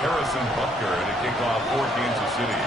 Harrison Butker to kick off for Kansas City.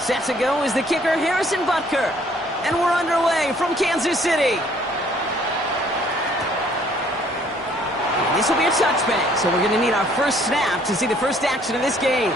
Set to go is the kicker, Harrison Butker. And we're underway from Kansas City. And this will be a touchback, so we're going to need our first snap to see the first action of this game.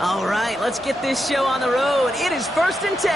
All right, let's get this show on the road. It is 1st and 10.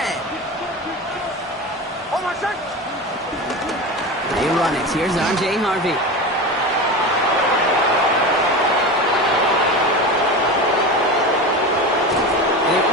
They run it. Here's R.J. Harvey. It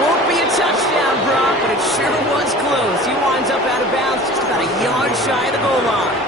won't be a touchdown, Brock, but it sure was close. He winds up out of bounds just about a yard shy of the goal line.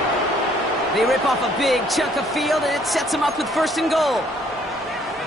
They rip off a big chunk of field, and it sets them up with 1st and goal.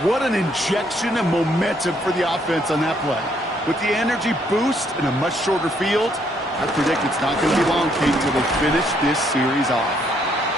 What an injection of momentum for the offense on that play. With the energy boost and a much shorter field, I predict it's not going to be long, Kate, until they finish this series off.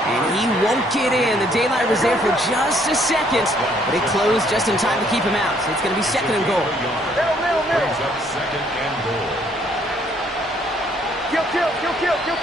And he won't get in. The daylight was there for just a second, but it closed just in time to keep him out. So it's going to be 2nd and goal. Brings up 2nd and goal.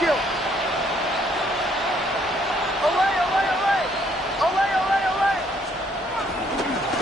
Kill.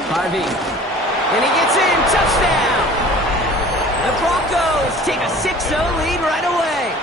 Harvey. And he gets in. Touchdown. The Broncos take a 6-0 lead right away.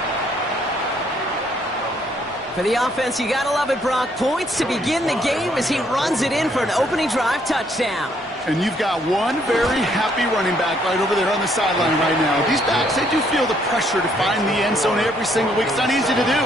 For the offense, you got to love it, Brock. Points to begin the game as he runs it in for an opening drive touchdown. And you've got one very happy running back right over there on the sideline right now. These backs, they do feel the pressure to find the end zone every single week. It's not easy to do.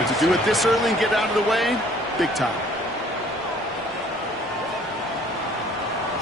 But to do it this early and get out of the way, big time.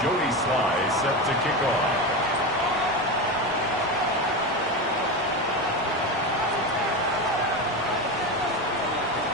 Jody Sly set to kick off.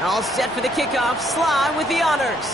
All set for the kickoff. Sly with the honors.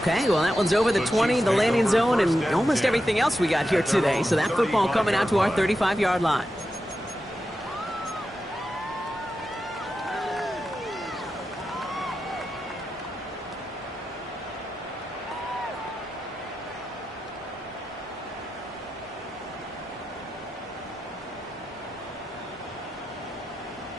Okay, well, that one's over the 20, the landing zone, and almost everything else we got here today. So that football coming out to our 35-yard line.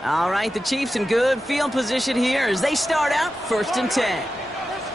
All right, the Chiefs in good field position here as they start out 1st and 10.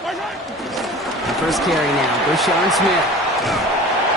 The first carry now, Brashard Smith.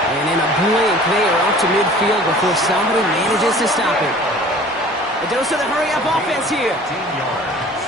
And in a blink, they are off to midfield before somebody manages to stop it. A dose of the hurry-up offense here. 15 yards.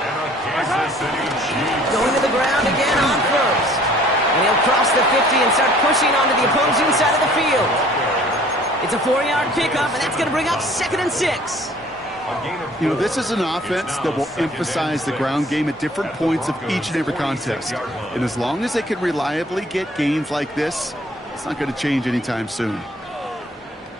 And a Kansas City Chiefs. Going to the ground again on 1st. And he'll cross the 50 and start pushing onto the opposing side of the field. It's a 4-yard pickup, and that's going to bring up 2nd and 6. You know, this is an offense that will emphasize the ground game at different points of each and every contest. And as long as they can reliably get gains like this, it's not going to change anytime soon.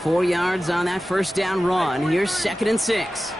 Four yards on that first down run. Here's 2nd and 6.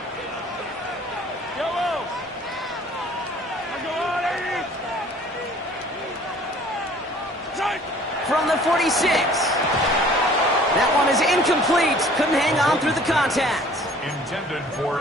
From the 46. That one is incomplete. Couldn't hang on through the contact.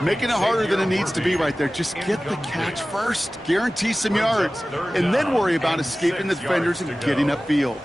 Making it harder than it needs to be right there. Just get the catch first. Guarantee some yards. And then worry about escaping the defenders and getting upfield.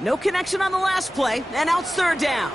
No connection on the last play, and now it's 3rd down.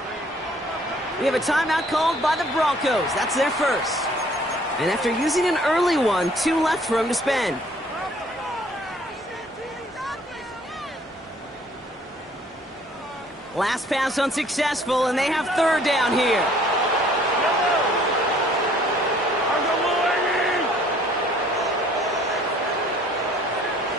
We have a timeout called by the Broncos. That's their first. And after using an early one, 2 left for him to spend. Last pass unsuccessful, and they have 3rd down here.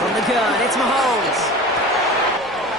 From the gun, it's Mahomes.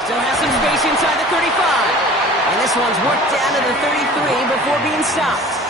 Still has some space inside the 35. And this one's worked down to the 33 before being stopped.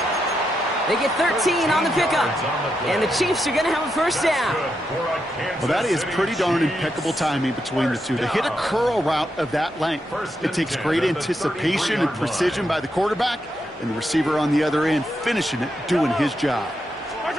They get 13 on the pickup. And the Chiefs are going to have a first down. Well, that is pretty darn impeccable timing between the two. To hit a curl route of that length, it takes great anticipation and precision by the quarterback, and the receiver on the other end finishing it, doing his job. Out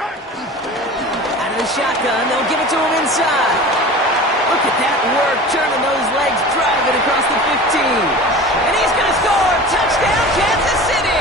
of the shotgun, they'll give it to him inside. Look at that work, turning those legs, driving across the 15. And he's going to score! Touchdown, Kansas City!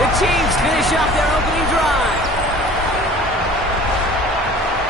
The Chiefs finish off their opening drive.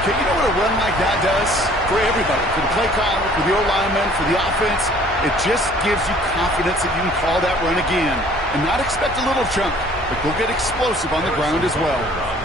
Okay, you know what a run like that does? For everybody, for the play caller, for the O-lineman, for the offense, it just gives you confidence that you can call that run again. And not expect a little chunk, but go get explosive on the ground as well.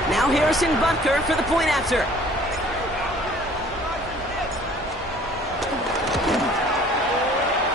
Now Harrison Butker for the point after.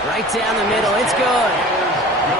Right down the middle, it's good.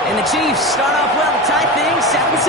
And the Chiefs start off well to tie things 7-7.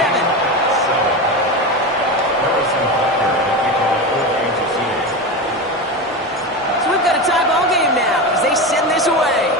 So we've got a tie ball game now as they send this away.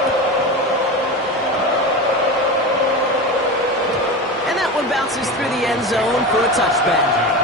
And that one bounces through the end zone for a touchback.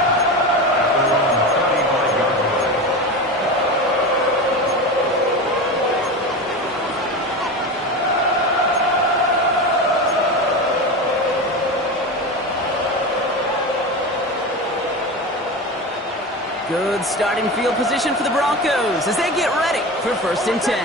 Good starting field position for the Broncos as they get ready for 1st and 10.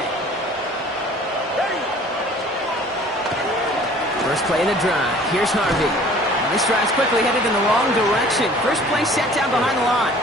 First play in the drive. Here's Harvey. This drive's quickly headed in the wrong direction. First play set down behind the line.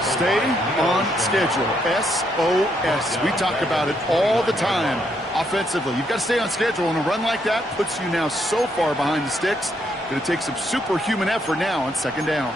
Stay on schedule. SOS. We talk about it all the time. Offensively, you've got to stay on schedule, and a run like that puts you now so far behind the sticks. Going to take some superhuman effort now on 2nd down.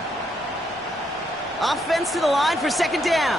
Offense to the line for 2nd down.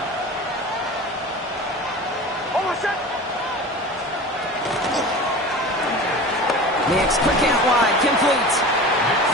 Mix, quick out wide, complete.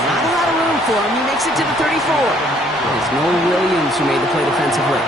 Not a lot of room for him. He makes it to the 34. It's Noah Williams who made the play defensively.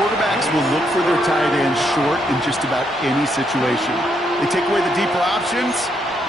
Quarterbacks will look for their tight end short in just about any situation. They take away the deeper options.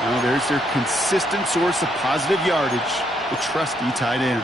Well, there's their consistent source of positive yardage, the trusty tight end.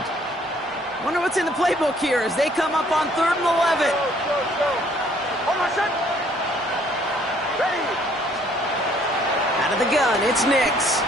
Wonder what's in the playbook here as they come up on 3rd and 11. Out of the gun, it's Nix.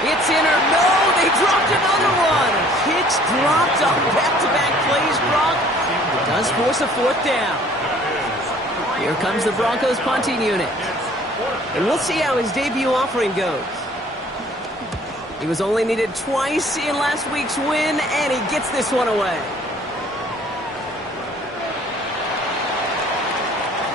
It's in or no, they dropped another one. Hits dropped on back-to-back plays, Brock. It does force a 4th down. Here comes the Broncos punting unit. And we'll see how his debut offering goes. He was only needed twice in last week's win, and he gets this one away.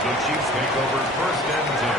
The Chiefs take over 1st and 10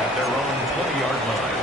at their own 20-yard line.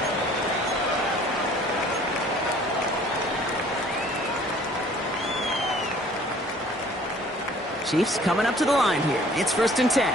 Chiefs coming up to the line here. It's 1st and 10.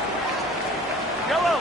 Yellow.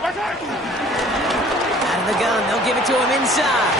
Out of the gun, they'll give it to him inside.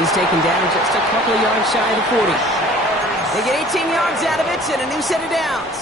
He's taken down just a couple of yards shy of the 40. They get 18 yards out of it and a new set of downs.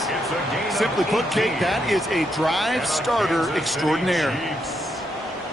Simply put, Kate, that is a drive starter extraordinaire.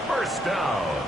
1st down.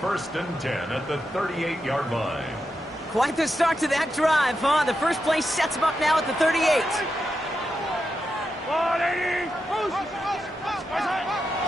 1st and 10 at the 38-yard line. Quite the start to that drive, huh? The first play sets him up now at the 38.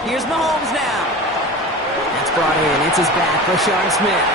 Here's Mahomes now. That's brought in. It's his back, Rashard Smith.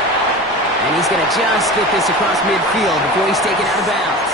And he's going to just get this across midfield before he's taken out of bounds.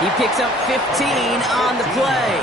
He picks up 15 on the play.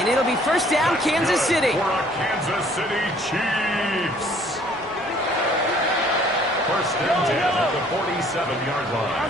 And it'll be 1st down, Kansas City. For a Kansas City Chiefs. 1st and 10 at the 47-yard line.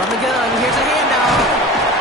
From the gun, here's a handoff.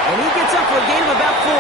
And he gets up for a gain of about 4.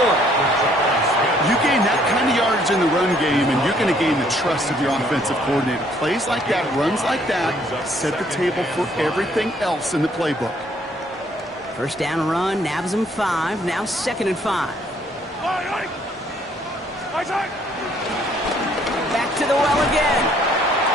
You gain that kind of yardage in the run game, and you're going to gain the trust of your offensive coordinator. Plays like that, runs like that, set the table for everything else in the playbook. 1st down run, nabs him 5. Now 2nd and 5. Back to the well again.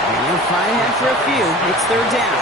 And he'll find after a few. It's 3rd down.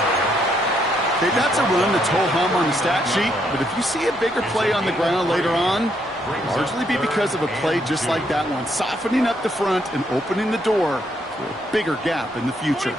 Okay, that's a run that's ho-hum on the stat sheet, but if you see a bigger play on the ground later on, Largely be because of a play just like that one, softening up the front and opening the door for a bigger gap in the future.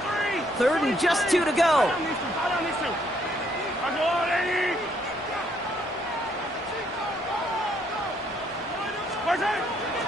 3rd and just 2 to go.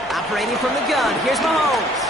Operating from the gun, here's Mahomes.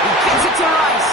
He gives it to Rice.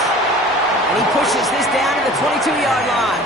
And he pushes this down to the 22-yard line.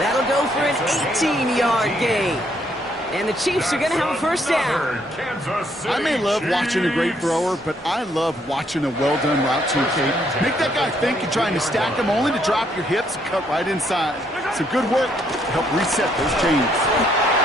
That'll go for an 18-yard gain. And the Chiefs are going to have a first down. I may love watching a great thrower, but I love watching a well-done route too, Kate. Make that guy think you're trying to stack him only to drop your hips and cut right inside. Some good work to help reset those chains.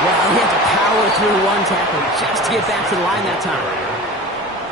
Well, he had to power through one tackle just to get back to the line that time.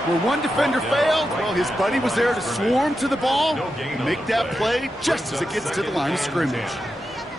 Where one defender failed, well, his buddy was there to swarm to the ball and make that play just as it gets to the line of scrimmage.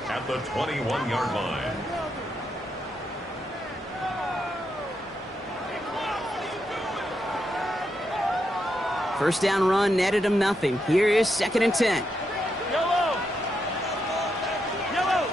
At the 21-yard line. First down run netted him nothing. Here is 2nd and 10. Yellow! Yellow!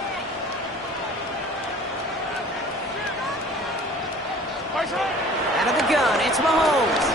Out of the gun, it's Mahomes.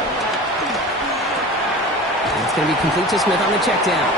It's going to be complete to Smith on the check down.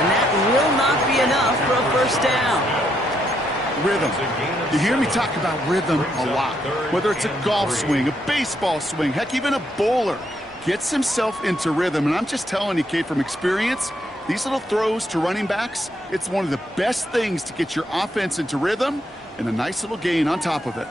And that will not be enough for a first down. Rhythm. You hear me talk about rhythm a lot. Whether it's a golf swing, a baseball swing, heck, even a bowler gets himself into rhythm. And I'm just telling you, Kate, from experience, these little throws to running backs, it's one of the best things to get your offense into rhythm and a nice little gain on top of it.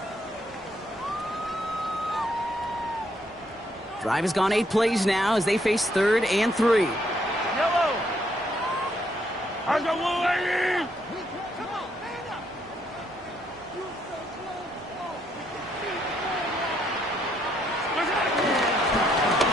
Drive has gone 8 plays now as they face 3rd and 3. Yellow!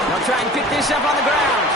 They'll try and pick this up on the ground.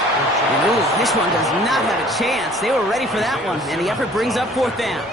And ooh, this one does not have a chance. They were ready for that one, and the effort brings up 4th down.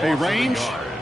Hey,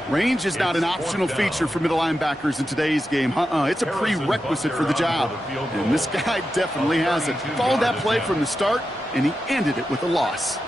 range is not an optional feature for middle linebackers in today's game. It's a prerequisite for the job. And this guy definitely has it. Followed that play from the start, and he ended it with a loss.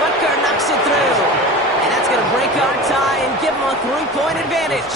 Butker knocks it through. And that's going to break our tie and give them a 3-point advantage.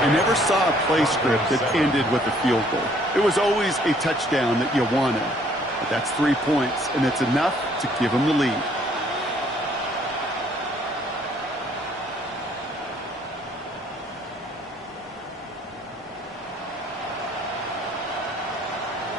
I never saw a play script that ended with a field goal. It was always a touchdown that you wanted. But that's 3 points, and it's enough to give them the lead.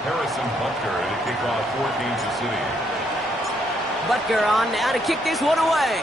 Harrison Butker to kick off for Kansas City. Butker on now to kick this one away.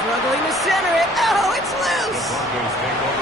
Struggling to center it. Oh, it's loose.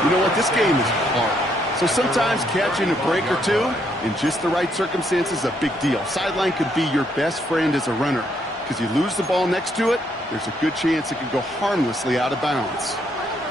You know what? This game is hard. So sometimes catching a break or two in just the right circumstances is a big deal. Sideline could be your best friend as a runner because you lose the ball next to it, there's a good chance it could go harmlessly out of bounds.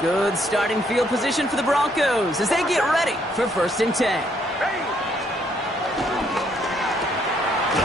Good starting field position for the Broncos as they get ready for 1st and 10.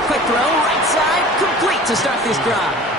Quick throw, right side, complete to start this drive.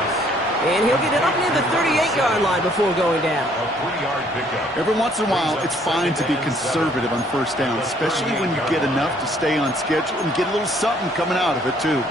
And he'll get it up near the 38-yard line before going down. A 3-yard pickup. Every once in a while, it's fine to be conservative on first down, especially when you get enough to stay on schedule and get a little something coming out of it, too.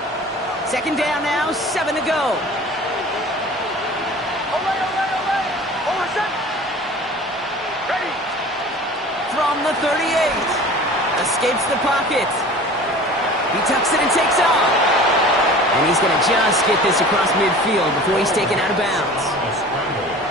2nd down now, 7 to go. From the 38. Escapes the pocket. He tucks it and takes off. And he's going to just get this across midfield before he's taken out of bounds.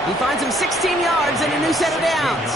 He finds him 16 yards and a new set of downs.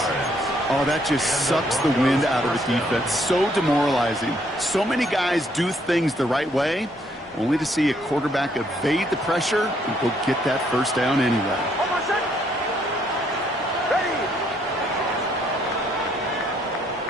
Oh, that just sucks the wind out of the defense. So demoralizing. So many guys do things the right way, only to see a quarterback evade the pressure and go get that first down anyway.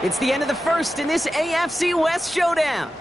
It's the end of the first in this AFC West showdown.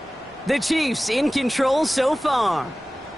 The Chiefs in control so far.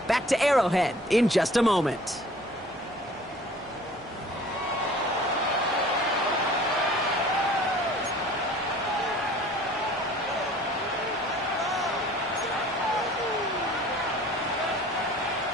Back to Arrowhead in just a moment.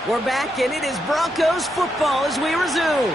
We're back, and it is Broncos football as we resume.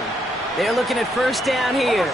They're looking at first down here.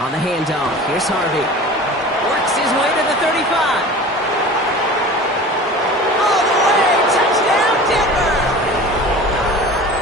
On the handoff, here's Harvey. works his way to the 35. All the way, touchdown Denver!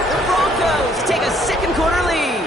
The Broncos take a second quarter lead.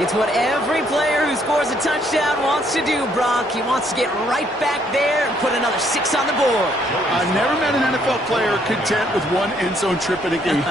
It's what every player who scores a touchdown wants to do, Brock. He wants to get right back there and put another 6 on the board. I've never met an NFL player content with one end zone trip in a game.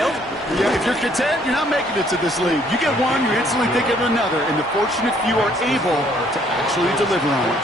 Nope. Yeah, if you're content, you're not making it to this league. You get one, you're instantly thinking of another, and the fortunate few are able to actually deliver on it.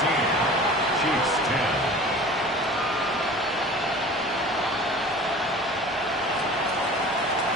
Chiefs 10.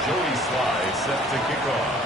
Joey Sly set to kick off.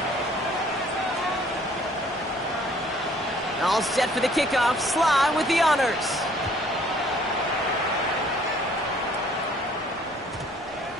All set for the kickoff. Sly with the honors.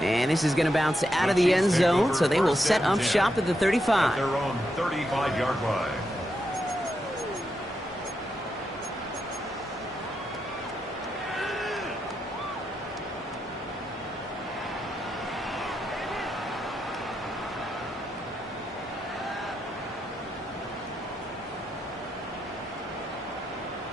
And this is going to bounce out of the end zone, so they will set up shop at the 35. At their own 35-yard line.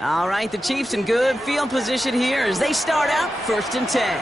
All right, the Chiefs in good field position here as they start out 1st and 10.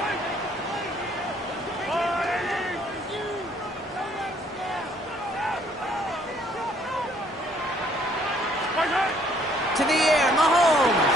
To the air, Mahomes.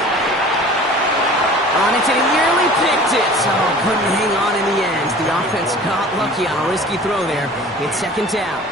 On it, and he nearly picked it. Oh, couldn't hang on in the end. The offense got lucky on a risky throw there. It's 2nd down.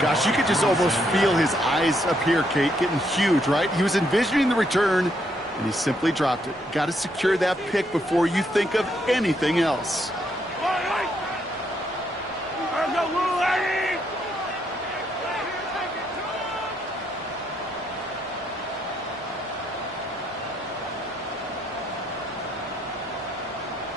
Gosh, you could just almost feel his eyes up here, Kate, getting huge, right? He was envisioning the return, and he simply dropped it. Got to secure that pick before you think of anything else.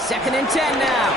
Second and 10 now.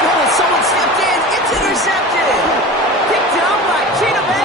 Oh, someone stepped in. It's intercepted. Picked up by Chidobe.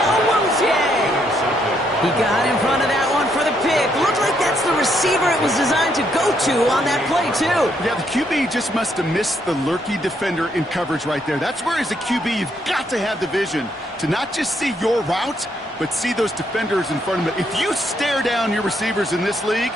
He got in front of that one for the pick. Looked like that's the receiver it was designed to go to on that play, too. Yeah, the QB just must have missed the lurky defender in coverage right there. That's where, as a QB, you've got to have the vision to not just see your route, but see those defenders in front of it. If you stare down your receivers in this league,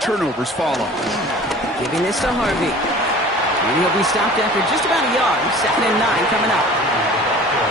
turnovers follow. Giving this to Harvey. And he'll be stopped after just about a yard. 2nd and 9 coming up.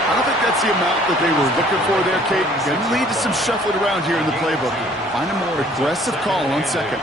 I don't think that's the amount that they were looking for there, Kate. Going to lead to some shuffling around here in the playbook. Find a more aggressive call on 2nd.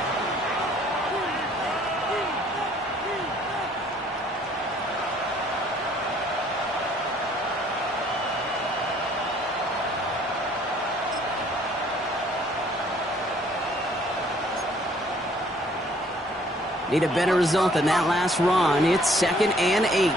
Need a better result than that last run. It's 2nd and 8.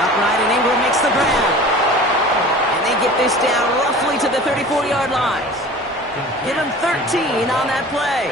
Outright, and Ingram makes the grab. And they get this down roughly to the 34-yard line. Give him 13 on that play.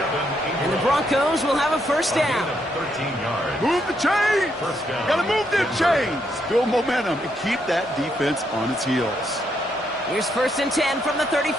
And the Broncos will have a 1st down. Move the chains! Got to move them chains! Build momentum and keep that defense on its heels. Here's 1st and 10 from the 34.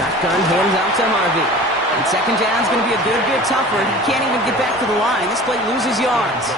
Shotgun hands out to Harvey. And 2nd down's going to be a good bit tougher. He can't even get back to the line. This play loses yards.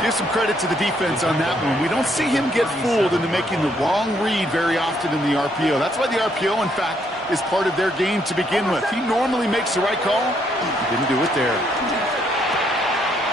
Give some credit to the defense on that one. We don't see him get fooled into making the wrong read very often in the RPO. That's why the RPO, in fact, is part of their game to begin with. He normally makes the right call. He didn't do it there.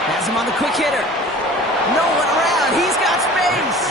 Has him on the quick hitter. No one around. He's got space.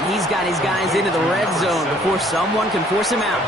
And he's got his guys into the red zone before someone can force him out.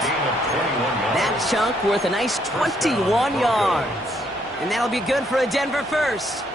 That chunk worth a nice 21 yards. And that'll be good for a Denver 1st.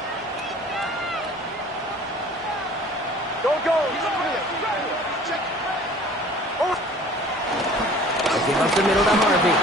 Don't go. Give up the middle to Harvey.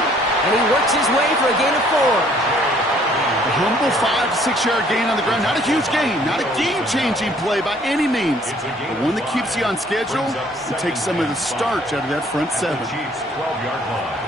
And he works his way for a gain of 4. A humble 5 to 6 yard gain on the ground. Not a huge gain. Not a game-changing play by any means. But one that keeps you on schedule and takes some of the starch out of that front 7. Chiefs 12-yard line.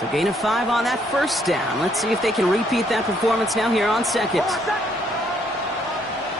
So gain of 5 on that first down. Let's see if they can repeat that performance now here on second.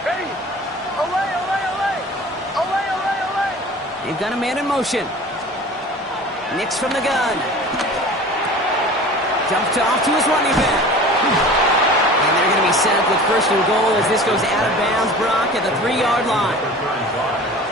Ready. Away, away, away. Away, away, away. They've got a man in motion. Nix from the gun. Dumped off to his running back. And they're going to be set up with first and goal as this goes out of bounds, Brock, at the 3-yard line.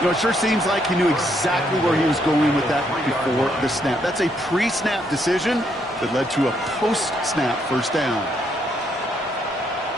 You know, it sure seems like he knew exactly where he was going with that before the snap. That's a pre-snap decision that led to a post-snap first down.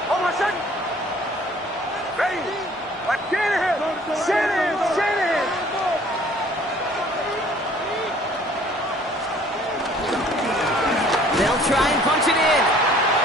Hold on a second. Ready. Like Shanahan. Shanahan. Shanahan. They'll try and punch it in.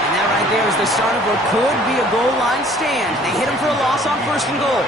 And that right there is the start of what could be a goal line stand. They hit him for a loss on first and goal.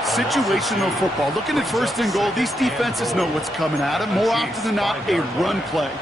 Situational football. Looking at first and goal, these defenses know what's coming at them. More often than not, a run play.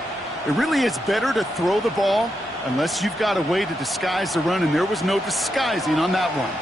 It really is better to throw the ball unless you've got a way to disguise the run, and there was no disguising on that one.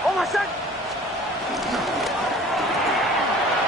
Hold on a second.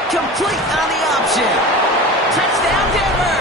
Complete on the option. Touchdown, Denver.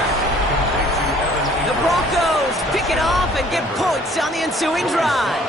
The Broncos pick it off and get points on the ensuing drive.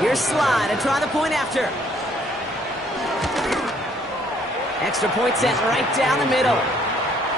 Here's Sly to try the point after. Extra point set right down the middle.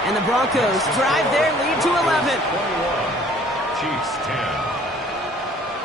And the Broncos drive their lead to 11. 21. Chiefs 10.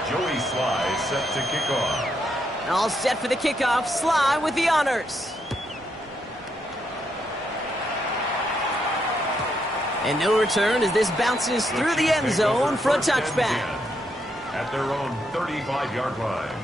Joey Sly set to kick off. All set for the kickoff. Sly with the honors. And no return as this bounces through the end zone for a touchback. At their own 35-yard line.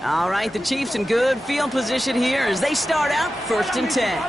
All right, the Chiefs in good field position here as they start out first and 10. Lone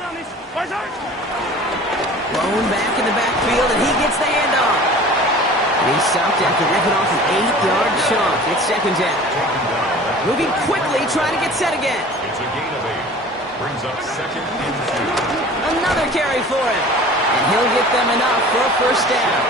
back in the backfield, and he gets the handoff. And he's stopped after ripping off an 8-yard chunk. It's second down. Moving quickly, trying to get set again. It's a gain of 8. Brings up second and 2. Another carry for him. And he'll get them enough for a first down.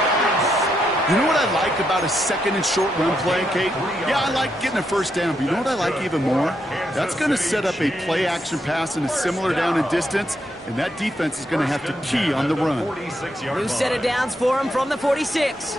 You know what I like about a second and short run play, Kate? Yeah, I like getting a first down, but you know what I like even more? That's going to set up a play-action pass in a similar down and distance, and that defense is going to have to key on the run. New set of downs for him from the 46.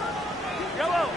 Yellow.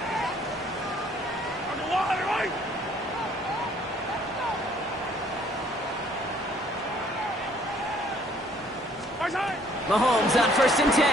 Mahomes on first and 10.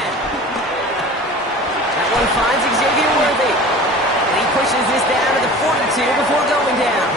That one finds Xavier Worthy. And he pushes this down to the 42 before going down.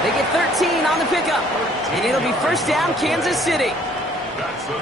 They get 13 on the pickup. And it'll be first down, Kansas City.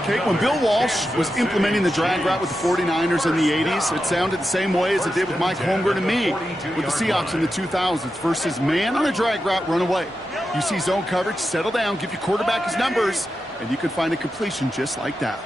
Kate, when Bill Walsh was implementing the drag route with the 49ers in the 80s, it sounded the same way as it did with Mike Holmgren and me with the Seahawks in the 2000s versus man on a drag route, run away. You see zone coverage, settle down, give your quarterback his numbers, and you can find a completion just like that.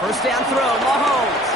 First down throw, Mahomes.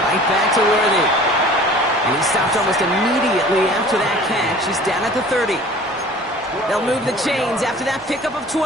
Right back to Worthy. And he stopped almost immediately after that catch. He's down at the 30. They'll move the chains after that pickup of 12.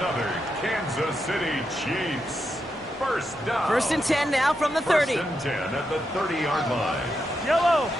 Another Kansas City Chiefs. First down. First and 10 now from the 30. First and 10 at the 30-yard line. Yellow.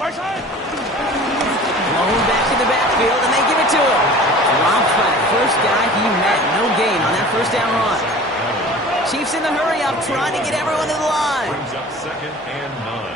Right side. Mahomes back in the backfield, and they give it to him. Dropped by the first guy he met. No gain on that first down run. Chiefs in the hurry-up, trying to get everyone to the line. Brings up second and 9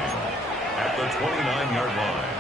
at the 29-yard line.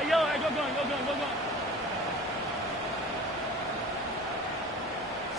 Hey, yellow, hey, go going.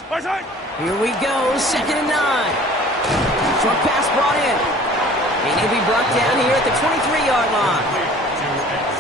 Right side. Here we go, second and 9. Short pass brought in. And he'll be brought down here at the 23-yard line. To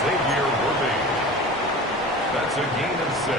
Xavier Worthy. That's a gain of 6.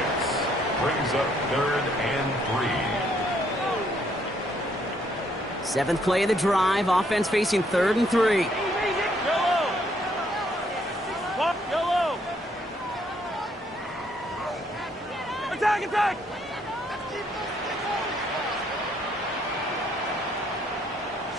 Brings up third and 3. Seventh play of the drive. Offense facing third and 3. Yellow. Yellow. Attack.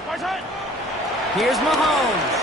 Right side. Here's Mahomes.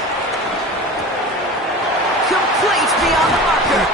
Complete beyond the marker.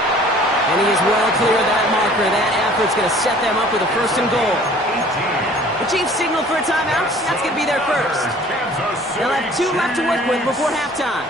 And he is well clear of that marker. That effort's going to set them up with a first and goal. Chiefs signal for a timeout. That's going to be their first. They'll have 2 left to work with before halftime.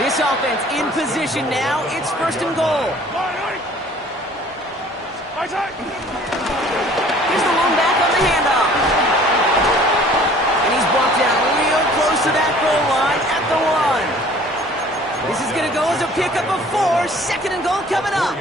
This offense in position now. It's first and goal. Here's the lone back on the handoff. And he's brought down real close to that goal line at the 1. This is going to go as a pickup of 4. Second and goal coming up.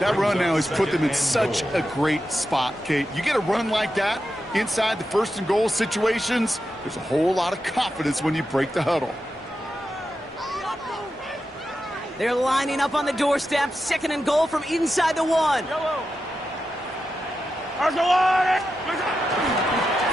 That run now has put them in such a great spot, Kate. You get a run like that inside the first and goal situations, there's a whole lot of confidence when you break the huddle. They're lining up on the doorstep. Second and goal from inside the 1.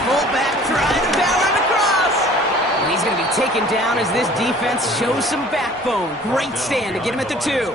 Fullback trying to power it across. And he's going to be taken down as this defense shows some backbone. Great stand to get him at the 2.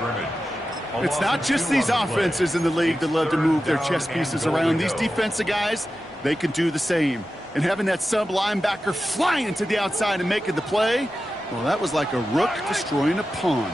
It's not just these offenses in the league that love to move their chess pieces around. These defensive guys, they can do the same. And having that sub linebacker flying to the outside and making the play, well, that was like a rook destroying a pawn.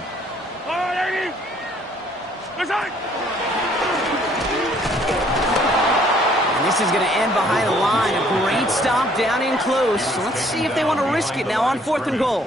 And this is going to end behind the line. A great stop down in close. Let's see if they want to risk it now on 4th and goal.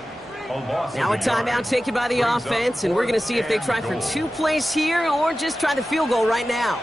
Now a timeout taken by the offense, and we're going to see if they try for 2 plays here or just try the field goal right now.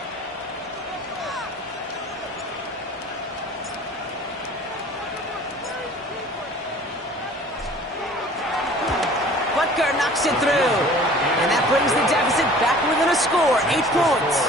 Butker knocks it through. And that brings the deficit back within a score, 8 points.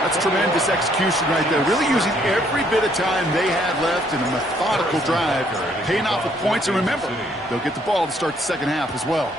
That's tremendous execution right there. Really using every bit of time they had left in a methodical drive, paying off with points. And remember, they'll get the ball to start the second half as well.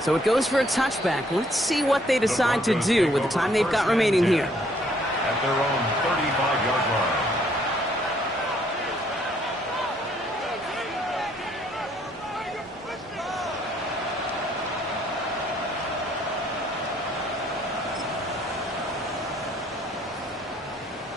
So it goes for a touchback. Let's see what they decide to do with the time they've got remaining here. At their own 35-yard line.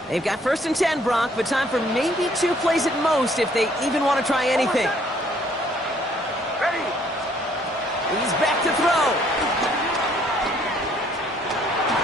They've got 1st and 10, Brock, but time for maybe 2 plays at most if they even want to try anything. Ready. He's back to throw.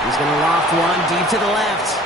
He's going to loft one deep to the left.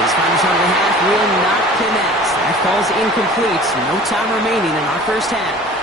His final shot of the half will not connect. That falls incomplete. No time remaining in our first half.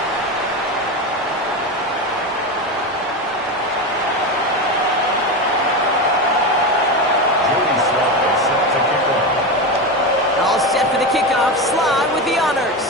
Kickoff, Slot with the honors.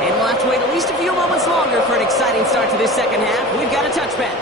And we'll have to wait at least a few moments longer for an exciting start to this second half. We've got a touchback.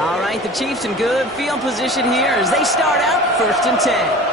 All right, the Chiefs in good field position here as they start out 1st and 10.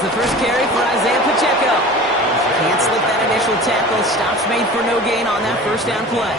The first carry for Isaiah Pacheco. Can't slip that initial tackle. Stops made for no gain on that first down play.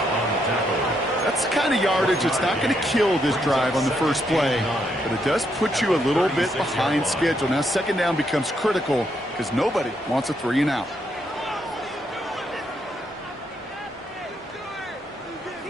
That's the kind of yardage that's not going to kill this drive on the first play, but it does put you a little bit behind schedule. Now second down becomes critical because nobody wants a 3 and out.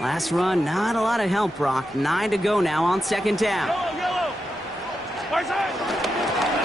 Last run, not a lot of help, Brock. 9 to go now on second down.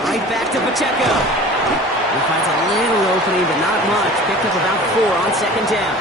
Right back to Pacheco. He finds a little opening, but not much. Picked up about 4 on second down.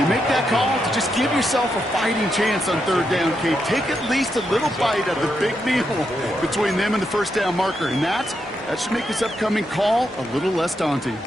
You make that call to just give yourself a fighting chance on 3rd down, Kate. Take at least a little bite of the big meal between them and the first down marker. And that should make this upcoming call a little less daunting.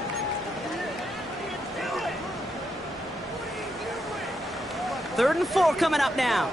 Third and 4 coming up now.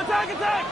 Attack, attack!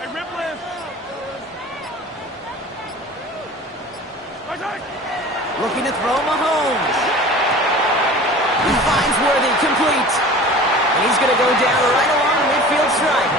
Hey, rip lift! Looking to throw Mahomes. He finds Worthy, complete. And he's going to go down right along the midfield stripe.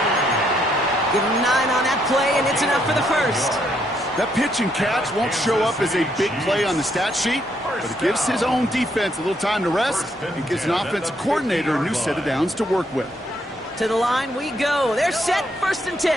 Give him 9 on that play, and it's enough for the first. That pitch and catch won't show up as a big play on the stat sheet, but it gives his own defense a little time to rest and gives an offensive coordinator a new set of downs to work with. To the line we go. They're set, 1st and 10.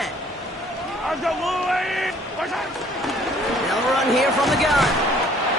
They'll run here from the gun.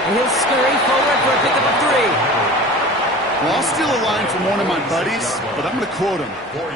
And he'll scurry forward for a pickup of 3. Lost steal a line from one of my buddies, but I'm going to quote him.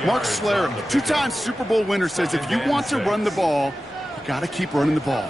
Mark Schlereth, two-time Super Bowl winner, says if you want to run the ball, you got to keep running the ball.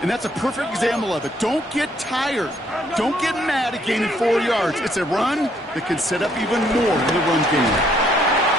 And that's a perfect example of it. Don't get tired. Don't get mad at gaining 4 yards. It's a run that can set up even more in the run game.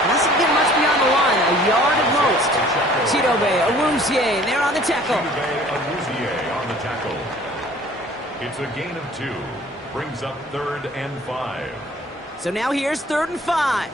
Doesn't get much beyond the line, a yard at most. Chidobe Awuzie, they're on the tackle. Awuzie on the tackle. It's a gain of 2. Brings up 3rd and 5. So now here's 3rd and 5.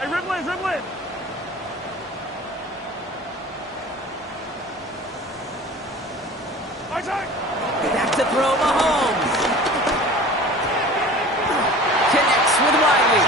Hey, Ripley, Ripley. Back to throw Mahomes. Connects with Wiley.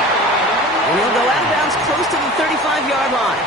And he'll go out of bounds close to the 35-yard line.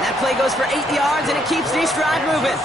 That play goes for 8 yards, and it keeps this drive moving.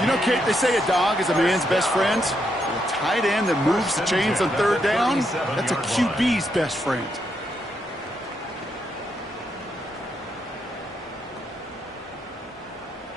You know, Kate, they say a dog is a man's best friend. A tight end that moves the chains on 3rd down, that's a QB's best friend.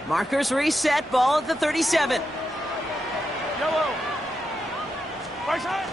Markers reset, ball at the 37. Yellow. Right side.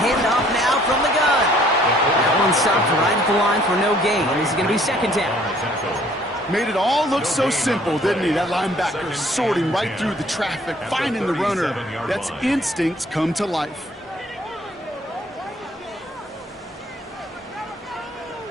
Handoff now from the gun. That one stopped right at the line for no gain. This is going to be 2nd down. Made it all look so simple, didn't he? That linebacker sorting right through the traffic, finding the runner. That's instincts come to life.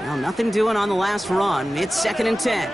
Well, nothing doing on the last run. It's 2nd and 10.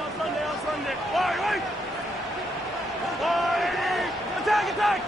Attack, attack.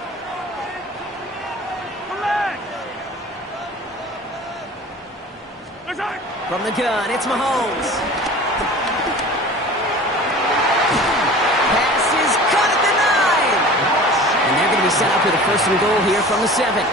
From the gun, it's Mahomes. Pass is caught at the 9. And they're going to be set up with a 1st and goal here from the 7.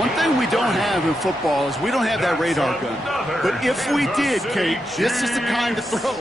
One thing we don't have in football is we don't have that radar gun. But if we did, Kate, this is the kind of throw.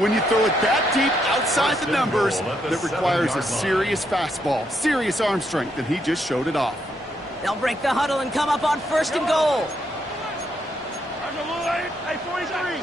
When you throw it that deep outside the numbers, that requires a serious fastball, serious arm strength, and he just showed it off. They'll break the huddle and come up on 1st and goal. Hey, 43.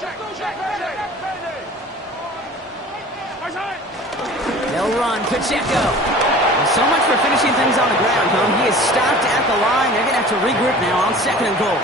They'll run. Pacheco. Well, so much for finishing things on the ground, huh? He is stopped at the line. They're going to have to regroup now on 2nd and goal.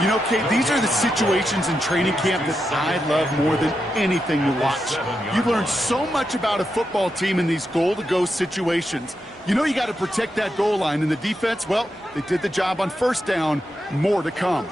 You know, Kate, these are the situations in training camp that I love more than anything to watch. You learn so much about a football team in these goal-to-go situations. You know you got to protect that goal line, and the defense, well, they did the job on 1st down. More to come.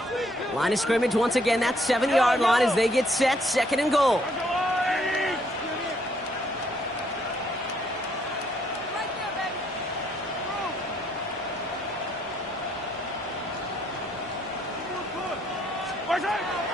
Line of scrimmage once again, that 7-yard line as they get set, 2nd and goal.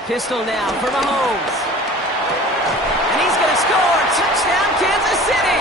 Pistol now for Mahomes. And he's going to score. Touchdown, Kansas City.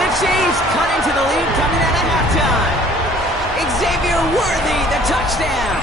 The Chiefs cut into the lead coming out of halftime. Xavier Worthy, the touchdown.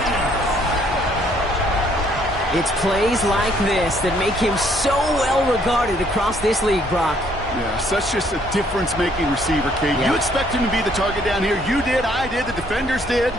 It's plays like this that make him so well regarded across this league, Brock. Yeah, such just a difference-making receiver, Kate. Yeah. You expect him to be the target down here. You did, I did, the defenders did.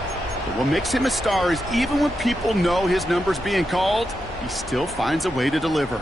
But what makes him a star is even when people know his number's being called, he still finds a way to deliver.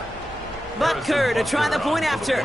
Butker to try the point after.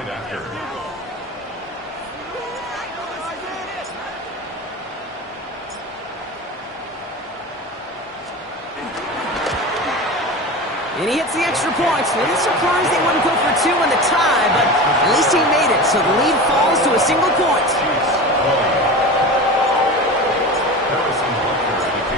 And he hits the extra points. A little surprised they wouldn't go for 2 in the tie, but at least he made it, so the lead falls to a single point.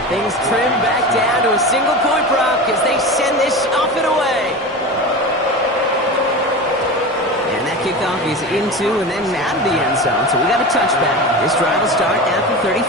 Things trim back down to a single point, Brock, as they send this off and away. And that kickoff is into and then out of the end zone, so we got a touchback. This drive will start after 35.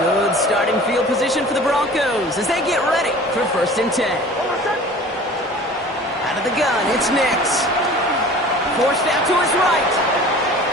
Good starting field position for the Broncos as they get ready for 1st and 10. Out of the gun, it's Nix. Forced out to his right.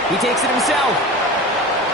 He takes it himself.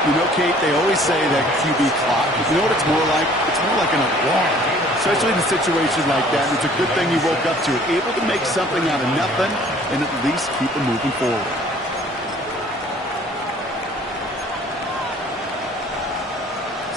You know, Kate, they always say that QB clock. You know what it's more like? It's more like an alarm, especially in a situation like that. And it's a good thing he woke up to it, able to make something out of nothing and at least keep him moving forward.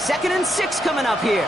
2nd and 6 coming up here.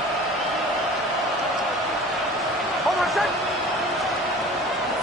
Hold on a sec.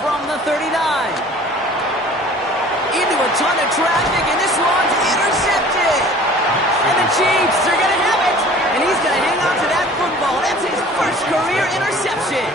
From the 39. Into a ton of traffic, and this one's intercepted. And the Chiefs are going to have it. And he's going to hang on to that football. That's his first career interception.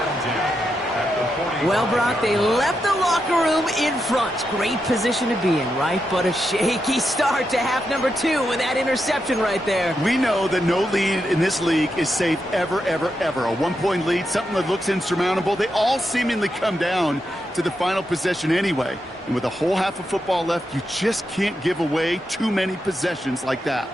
Well, Brock, they left the locker room in front. Great position to be in, right? But a shaky start to half number 2 with that interception right there. We know that no lead in this league is safe ever, ever, ever. A one-point lead, something that looks insurmountable. They all seemingly come down to the final possession anyway. And with a whole half of football left, you just can't give away too many possessions like that.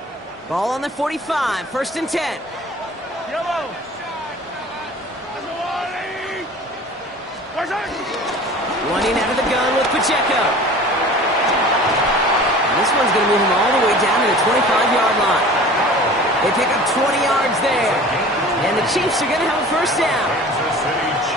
Ball on the 45, 1st and 10. Yellow. Running out of the gun with Pacheco. This one's going to move him all the way down to the 25-yard line. They pick up 20 yards there. And the Chiefs are going to have a first down.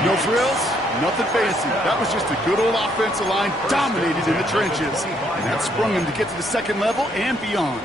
No frills, nothing fancy. That was just a good old offensive line dominated in the trenches. And that sprung him to get to the second level and beyond.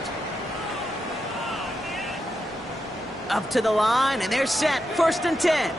Up to the line, and they're set. 1st and 10.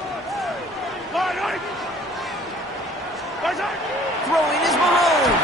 Throwing is Mahomes.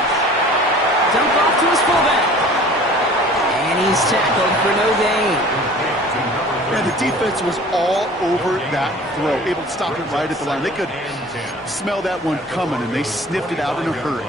Dump off to his fullback. And he's tackled for no gain. Yeah, the defense was all over that throw, able to stop it right at the line. They could smell that one coming, and they sniffed it out in a hurry.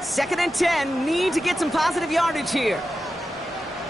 Second and 10, need to get some positive yardage here.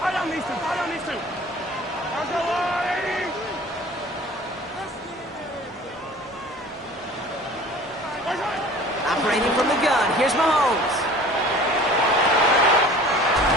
I don't need to. Operating from the gun, here's Mahomes.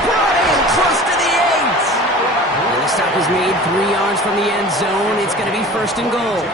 Brought in close to the 8. And the stop is made 3 yards from the end zone. It's going to be 1st and goal.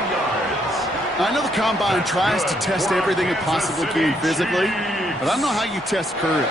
I know the Combine tries to test everything it possibly can physically, but I don't know how you test courage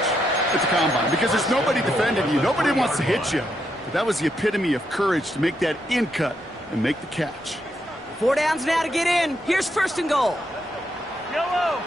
at the Combine, because there's nobody defending you. Nobody wants to hit you. But that was the epitome of courage to make that in cut and make the catch. 4 downs now to get in. Here's 1st and goal. Yellow.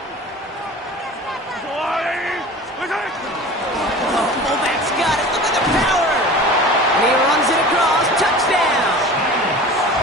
Oh, fullback's got it. Look at the power. And he runs it across. Touchdown.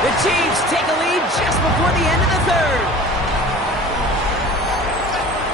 The Chiefs take a lead just before the end of the 3rd.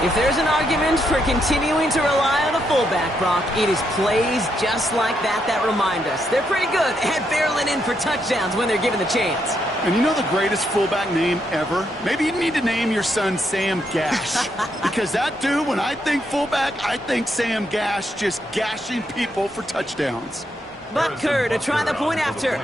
If there's an argument for continuing to rely on a fullback, Brock, it is plays just like that remind us. They're pretty good at barreling in for touchdowns when they're given the chance. And you know the greatest fullback name ever? Maybe you need to name your son Sam Gash. Because that dude, when I think fullback, I think Sam Gash just gashing people for touchdowns. Butker to try the point after.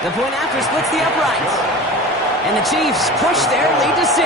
The point after splits the uprights. And the Chiefs push their lead to 6.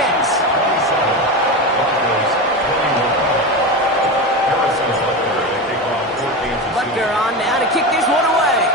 Butker on now to kick this one away.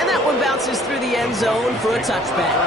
And that one bounces through the end zone for a touchback.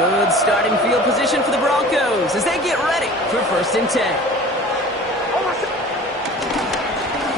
Good starting field position for the Broncos as they get ready for 1st and 10.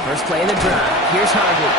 First play of the drive. Here's Harvey.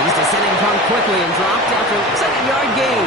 He's descending upon quickly and dropped after a 2nd-yard gain.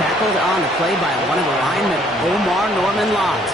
Tackled on the play by one of the linemen, Omar Norman Lott.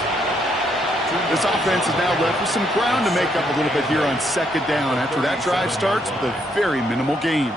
This offense is now left with some ground to make up a little bit here on 2nd down. After that drive starts with a very minimal gain.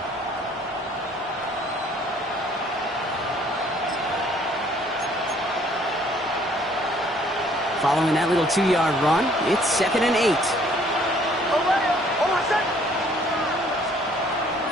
Following that little 2-yard run, it's 2nd and 8.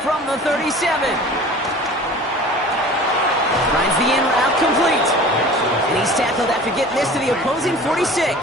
From the 37. Finds the in route complete. And he's tackled after getting this to the opposing 46.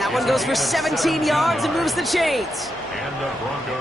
That one goes for 17 yards and moves the chains.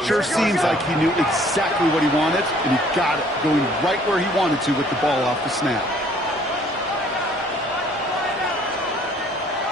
Sure seems like he knew exactly what he wanted, and he got it, going right where he wanted to with the ball off the snap.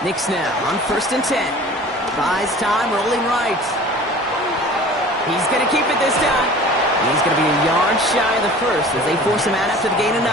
Knicks now on 1st and 10. Buys time, rolling right. He's going to keep it this time. He's going to be a yard shy of the first as they force him out after the gain of 9.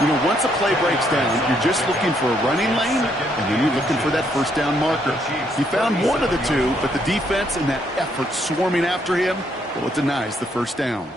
You know, once a play breaks down, you're just looking for a running lane, and then you're looking for that first down marker. He found one of the two, but the defense and that effort swarming after him, well, it denies the first down.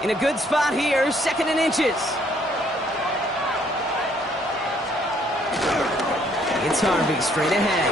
In a good spot here, 2nd and inches. It's Harvey straight ahead.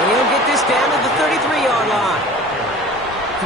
And he'll get this down to the 33-yard line.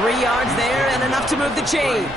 3 yards there and enough to move the chains.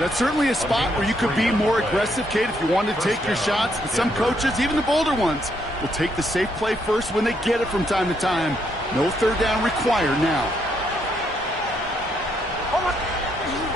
That's certainly a spot where you could be more aggressive, Kate, if you wanted to take your shots. But some coaches, even the bolder ones, will take the safe play first when they get it from time to time. No third down required now.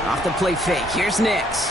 Off the play fake, here's Nix.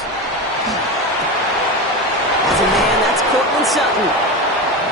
As a man, that's Cortland Sutton.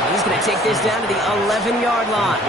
He's going to take this down to the 11-yard line.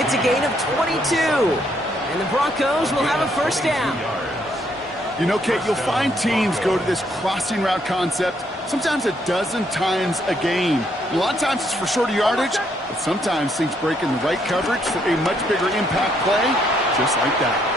It's a gain of 22. And the Broncos will have a first down. You know, Kate, you'll find teams go to this crossing route concept sometimes a dozen times a game. A lot of times it's for shorter yardage, but sometimes things break in the right coverage for a much bigger impact play, just like that.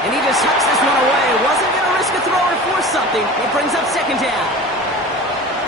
And he just hucks this one away. Wasn't going to risk a throw or force something. It brings up 2nd down.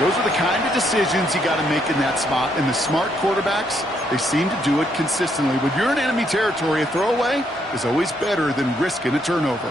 Those are the kind of decisions you got to make in that spot. And the smart quarterbacks, they seem to do it consistently. When you're in enemy territory, a throwaway is always better than risking a turnover.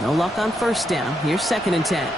No luck on first down. Here's 2nd and 10.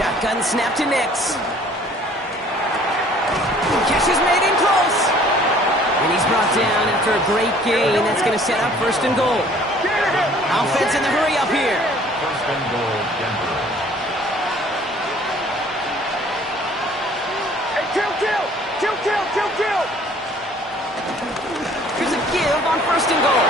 Shotgun snap to Nix. Catch is made in close. And he's brought down after a great gain. That's going to set up 1st and goal. Offense in the hurry up here. 1st and goal, Denver. Hey, kill. Here's a give on 1st and goal.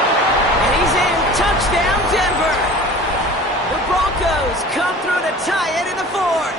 And he's in. Touchdown, Denver. The Broncos come through to tie it in the 4th.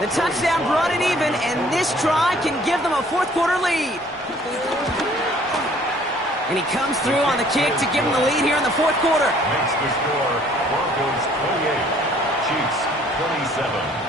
The touchdown brought it even, and this try can give them a 4th quarter lead. And he comes through on the kick to give them the lead here in the 4th quarter. Makes the score Broncos 28, Chiefs 27.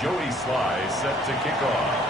Joey Sly set to kick off.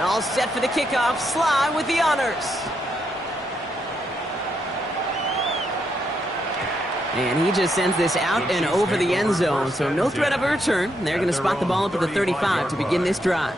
All set for the kickoff. Sly with the honors. And he just sends this out and over the end zone, so no threat of a return. They're going to spot the ball up at the 35 to begin this drive.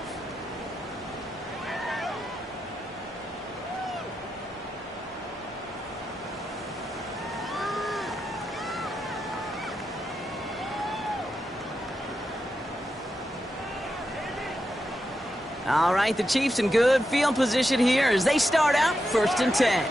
All right, the Chiefs in good field position here as they start out 1st and 10.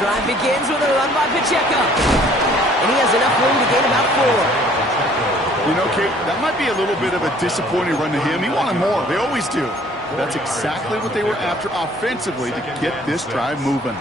Drive begins with a run by Pacheco. And he has enough room to gain about 4. You know, Kate, that might be a little bit of a disappointing run to him. He wanted more. They always do. That's exactly what they were after offensively to get this drive moving.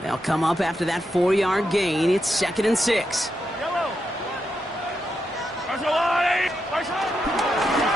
They'll come up after that 4-yard gain. It's 2nd and 6.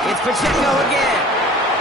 It's Pacheco again.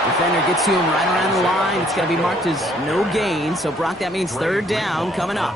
Defender gets to him right around the line. It's going to be marked as no gain. So, Brock, that means 3rd down coming up.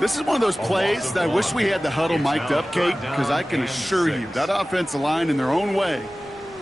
This is one of those plays that I wish we had the huddle mic'd up, Kate, because I can assure you that offensive line in their own way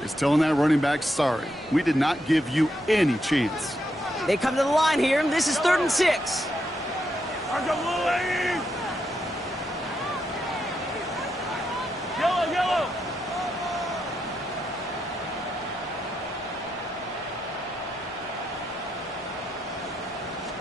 is telling that running back, sorry, we did not give you any chance. They come to the line here. This is 3rd and 6.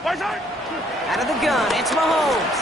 Out of the gun, it's Mahomes.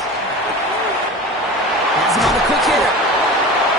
Has him on the quick hitter.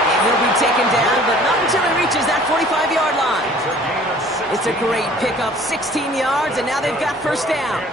And he'll be taken down, but not until he reaches that 45-yard line. It's a great pickup, 16 yards, and now they've got first down.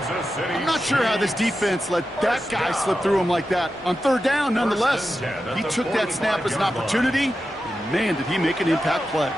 I'm not sure how this defense let that guy slip through him like that. On third down, nonetheless, he took that snap as an opportunity, and man, did he make an impact play.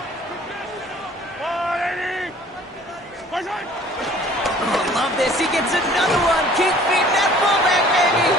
Oh, love this. He gets another one. Keep feeding that fullback, baby.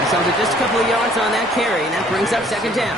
He saw just a couple of yards on that carry, and that brings up second down.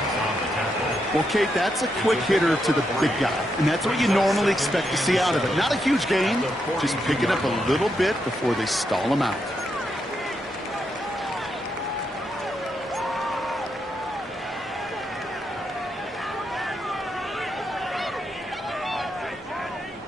Well, Kate, that's a quick hitter to the big guy, and that's what you normally expect to see out of it. Not a huge gain, just picking up a little bit before they stall him out.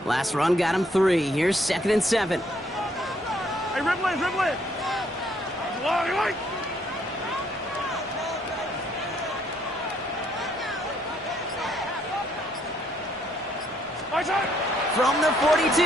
Last run got him 3. Here's 2nd and 7. Hey, rip it, rip it. From the 42.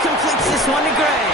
Completes this one to Gray.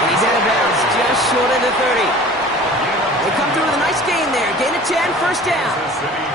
And he's out of bounds just short of the 30. They come through with a nice gain there. Gain of 10, first down.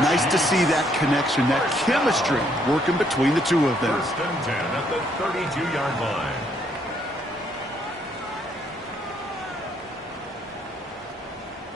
Nice to see that connection, that chemistry working between the two of them. First and 10 at the 32-yard line.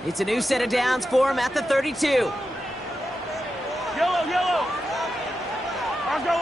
It's a new set of downs for him at the 32. Yellow, yellow. Let's go,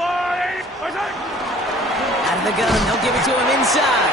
Out of the gun, they'll give it to him inside.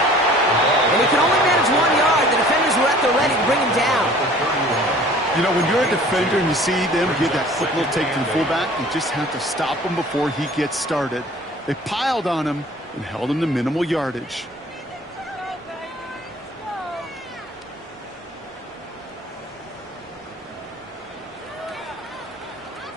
And he can only manage 1 yard. The defenders were at the ready to bring him down. You know, when you're a defender and you see them give that quick little take to the fullback, you just have to stop him before he gets started. They piled on him and held him to minimal yardage.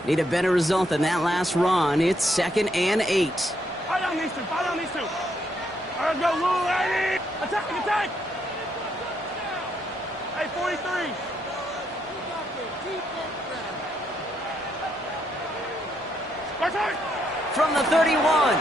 Need a better result than that last run. It's 2nd and 8. Fight on these two, fight on these two. Let's go, Lou, lady. Attack, attack. Hey, 43. From the 31.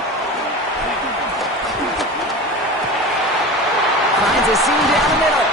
Finds a seam down the middle.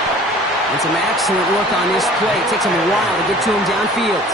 And some excellent work on this play. Takes him a while to get to him downfield.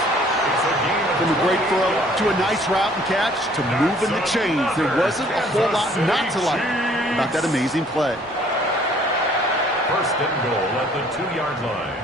From a great throw to a nice route and catch to moving the chains. There wasn't a whole lot not to like about that amazing play. First and goal at the 2-yard line.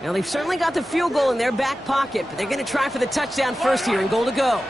Now, they've certainly got the field goal in their back pocket, but they're going to try for the touchdown first here and goal to go.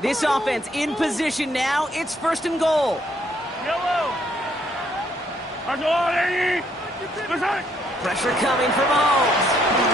This offense in position now. It's first and goal. Yellow. Pressure coming from Mahomes.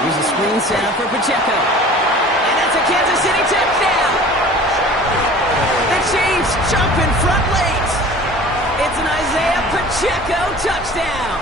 Here's a screen set up for Pacheco. And that's a Kansas City touchdown. The Chiefs jump in front late. It's an Isaiah Pacheco touchdown.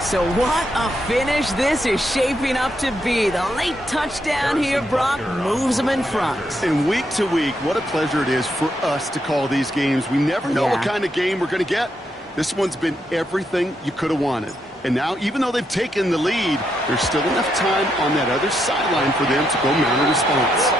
So what a finish this is shaping up to be. The late touchdown here, Brock, moves them in front. And week to week, what a pleasure it is for us to call these games. We never know what kind of game we're going to get. This one's been everything you could have wanted. And now, even though they've taken the lead, there's still enough time on that other sideline for them to go mount a response.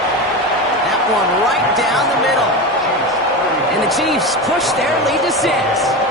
That one right down the middle. And the Chiefs push their lead to 6.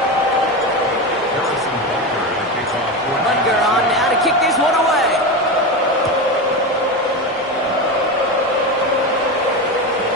Butker on now to kick this one away.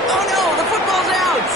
Oh no, the football's out.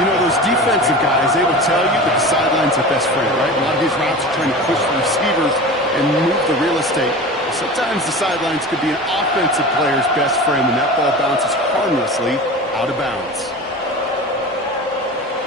You know, those defensive guys, they will tell you that the sideline's their best friend, right? A lot of these routes are trying to push the receivers and move the real estate. Sometimes the sidelines could be an offensive player's best friend when that ball bounces harmlessly out of bounds.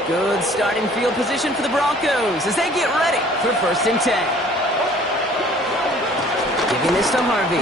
Good starting field position for the Broncos as they get ready for first and 10. Giving this to Harvey.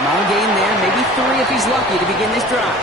Small gain there, maybe 3 if he's lucky to begin this drive.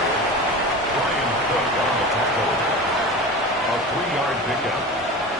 pickup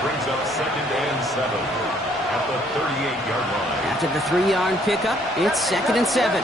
brings up 2nd and 7 at the 38-yard line. After the 3-yard pickup, it's 2nd and 7.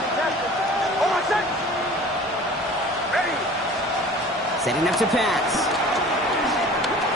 Setting up to pass.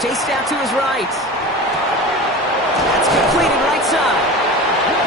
Chased out to his right. That's completed right side.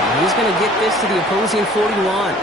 And he's going to get this to the opposing 41.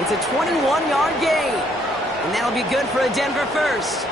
It's a 21-yard gain. And that'll be good for a Denver first.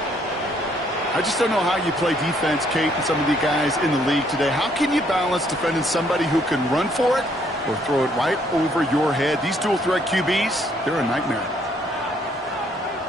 I just don't know how you play defense, Kate, and some of the guys in the league today. How can you balance defending somebody who can run for it or throw it right over your head? These dual threat QBs, they're a nightmare.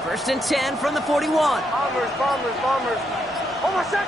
1st and 10 from the 41. Bombers. Hold on a sec.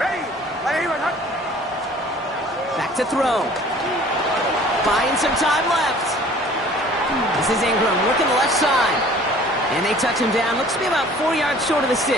Ready. Back to throw. Buying some time left. This is Ingram working the left side. And they touch him down. Looks to be about 4 yards short of the 6.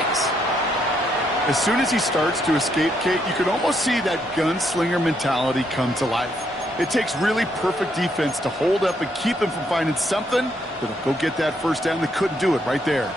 As soon as he starts to escape, Kate, you can almost see that gunslinger mentality come to life. It takes really perfect defense to hold up and keep him from finding something that'll go get that first down. They couldn't do it right there.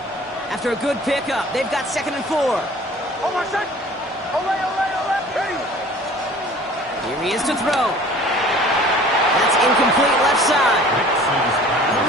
After a good pickup, they've got 2nd and 4. Hold on a sec. Olay. Ready. Here he is to throw. That's incomplete left side.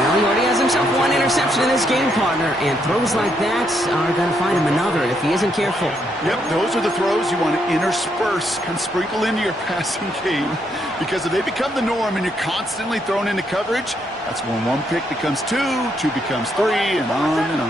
Well, he already has himself one interception in this game, partner, and throws like that are going to find him another if he isn't careful. Yep, those are the throws you want to intersperse, kind of sprinkle into your passing game, because if they become the norm and you're constantly thrown into coverage, that's when 1 pick becomes 2, 2 becomes 3, and on and on.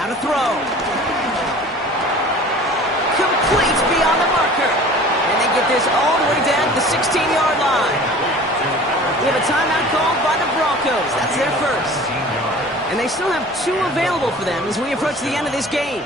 Now to throw. Complete beyond the marker. And they get this all the way down to the 16-yard line. We have a timeout called by the Broncos. That's their first. And they still have 2 available for them as we approach the end of this game.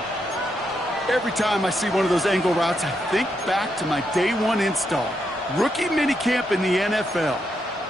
Every time I see one of those angle routes, I think back to my day 1 install. Rookie minicamp in the NFL.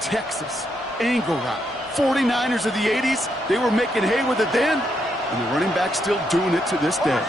Texas, angle route. 49ers of the 80s, they were making hay with it then, and the running back's still doing it to this day.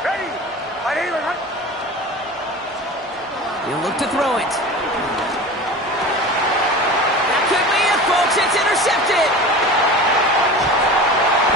Ready. He'll look to throw it. Folks, it's intercepted.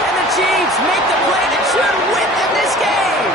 And the Chiefs make the play that should win them this game.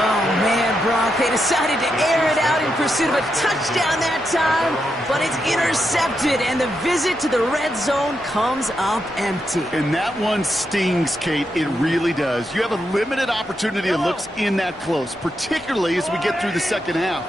Oh, man, Brock, they decided to air it out in pursuit of a touchdown that time, but it's intercepted, and the visit to the red zone comes up empty. And that one stings, Kate. It really does. You have a limited opportunity that looks in that close, particularly as we get through the second half.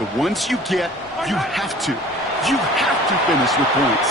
But once you get, you have to finish with points.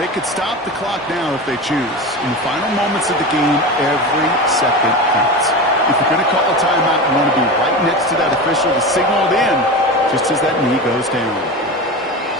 They could stop the clock now if they choose. In the final moments of the game, every second counts. If you're going to call a timeout, you want to be right next to that official to signal it in, just as that knee goes down.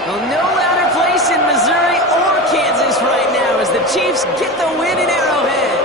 Well, no louder place in Missouri or Kansas right now as the Chiefs get the win in Arrowhead.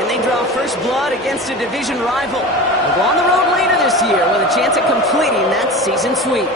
And they draw first blood against a division rival. They'll go on the road later this year with a chance at completing that season sweep.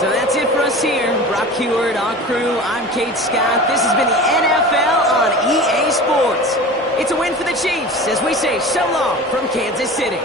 So that's it for us here. Brock Heward, our crew, I'm Kate Scott. This has been the NFL on EA Sports. It's a win for the Chiefs as we say so long from Kansas City.